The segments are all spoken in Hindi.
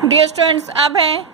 डियर स्टूडेंट्स, अब है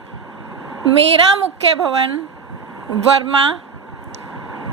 मेरा मुख्य भवन वर्मा,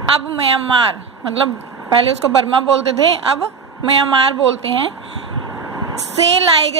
अब म्यांमार, मतलब पहले उसको बर्मा बोलते थे, अब म्यांमार बोलते हैं, से लाई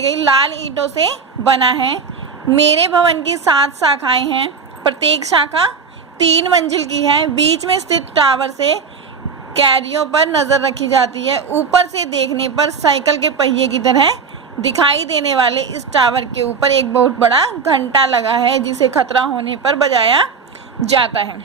गई लाल ईंटों से बना है। मेरे भवन की 7 शाखाएं हैं, प्रत्येक शाखा 3 मंजिल की है। बीच में स्थित टावर से कैदियों पर नज़र रखी जाती है। ऊपर से देखने पर साइकिल के पहिए की तरह दिखाई देने वाले इस टावर के ऊपर एक बहुत बड़ा घंटा लगा है, जिसे खतरा होने पर बजाया जाता है।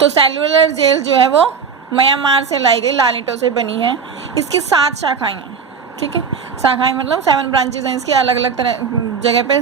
तो सेलुलर जेल जो है वो म्यांमार से लाई गई लाल ईंटों से बनी है। इसकी 7 शाखाएं हैं, ठीक है। शाखाएं मतलब 7 ब्रांचेज हैं इसकी, अलग अलग तरह जगह पे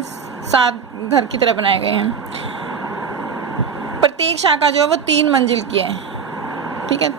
7 घर की तरह बनाए गए हैं। प्रत्येक शाखा जो है वो 3 मंजिल की है, ठीक है।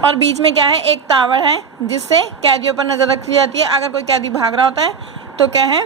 और बीच में क्या है, एक टावर है जिससे कैदियों पर नज़र रखी जाती है। अगर कोई कैदी भाग रहा होता है तो क्या है,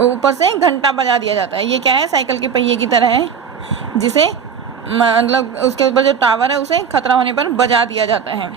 ऊपर से घंटा बजा दिया जाता है। ये क्या है, साइकिल के पहिए की तरह है, जिसे मतलब उसके ऊपर जो टावर है उसे खतरा होने पर बजा दिया जाता है।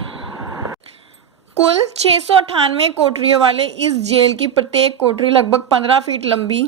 कुल 698 कोठरियों वाले इस जेल की प्रत्येक कोठरी लगभग 15 फीट लंबी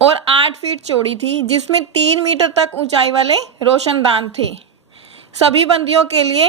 और 8 फीट चौड़ी थी, जिसमें 3 मीटर तक ऊंचाई वाले रोशनदान थे। सभी बंदियों के लिए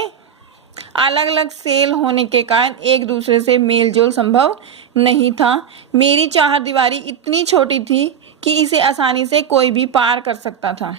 अलग अलग सेल होने के कारण एक दूसरे से मेल जोल संभव नहीं था। मेरी चारदीवारी इतनी छोटी थी कि इसे आसानी से कोई भी पार कर सकता था।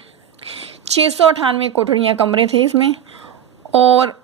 698 कोठरियाँ, कमरे थे इसमें, और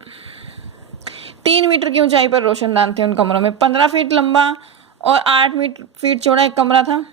3 मीटर की ऊंचाई पर रोशनदान थे उन कमरों में। 15 फीट लंबा और 8 फीट चौड़ा एक कमरा था,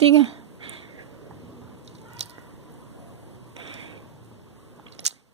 ठीक है।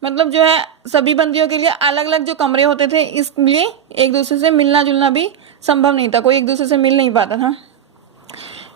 मतलब जो है सभी बंदियों के लिए अलग अलग जो कमरे होते थे, इसलिए एक दूसरे से मिलना जुलना भी संभव नहीं था, कोई एक दूसरे से मिल नहीं पाता था।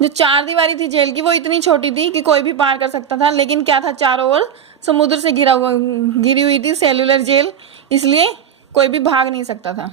जो चारदीवारी थी जेल की वो इतनी छोटी थी कि कोई भी पार कर सकता था, लेकिन क्या था, चारों ओर समुद्र से घिरी हुई थी सेल्युलर जेल, इसलिए कोई भी भाग नहीं सकता था।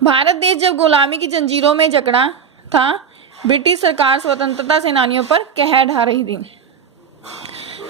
भारत देश जब गुलामी की जंजीरों में जकड़ा था, ब्रिटिश सरकार स्वतंत्रता सेनानियों पर कहर ढा रही थी।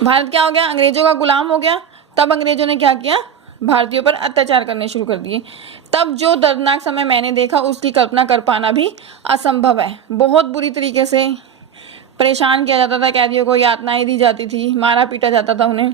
भारत क्या हो गया, अंग्रेजों का गुलाम हो गया। तब अंग्रेजों ने क्या किया, भारतीयों पर अत्याचार करने शुरू कर दिए। तब जो दर्दनाक समय मैंने देखा उसकी कल्पना कर पाना भी असंभव है। बहुत बुरी तरीके से परेशान किया जाता था कैदियों को, यातनाएं दी जाती थी, मारा पीटा जाता था उन्हें।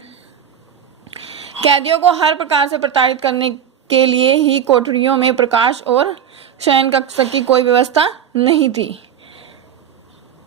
कैदियों को हर प्रकार से प्रताड़ित करने के लिए ही कोठरियों में प्रकाश और शयन कक्ष की कोई व्यवस्था नहीं थी।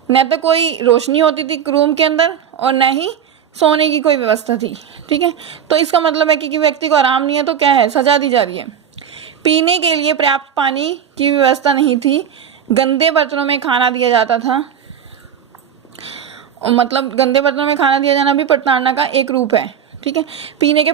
न तो कोई रोशनी होती थी रूम के अंदर और न ही सोने की कोई व्यवस्था थी, ठीक है। तो इसका मतलब है कि व्यक्ति को आराम नहीं है तो क्या है, सजा दी जा रही है। पीने के लिए पर्याप्त पानी की व्यवस्था नहीं थी। गंदे बर्तनों में खाना दिया जाता था। मतलब गंदे बर्तनों में खाना दिया जाना भी प्रताड़ना का एक रूप है, ठीक है। पीने का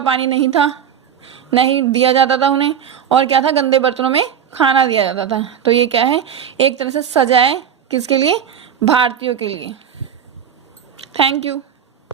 पानी नहीं था, नहीं दिया जाता था उन्हें, और क्या था, गंदे बर्तनों में खाना दिया जाता था। तो ये क्या है, एक तरह से सजा है, किसके लिए, भारतीयों के लिए। Thank you.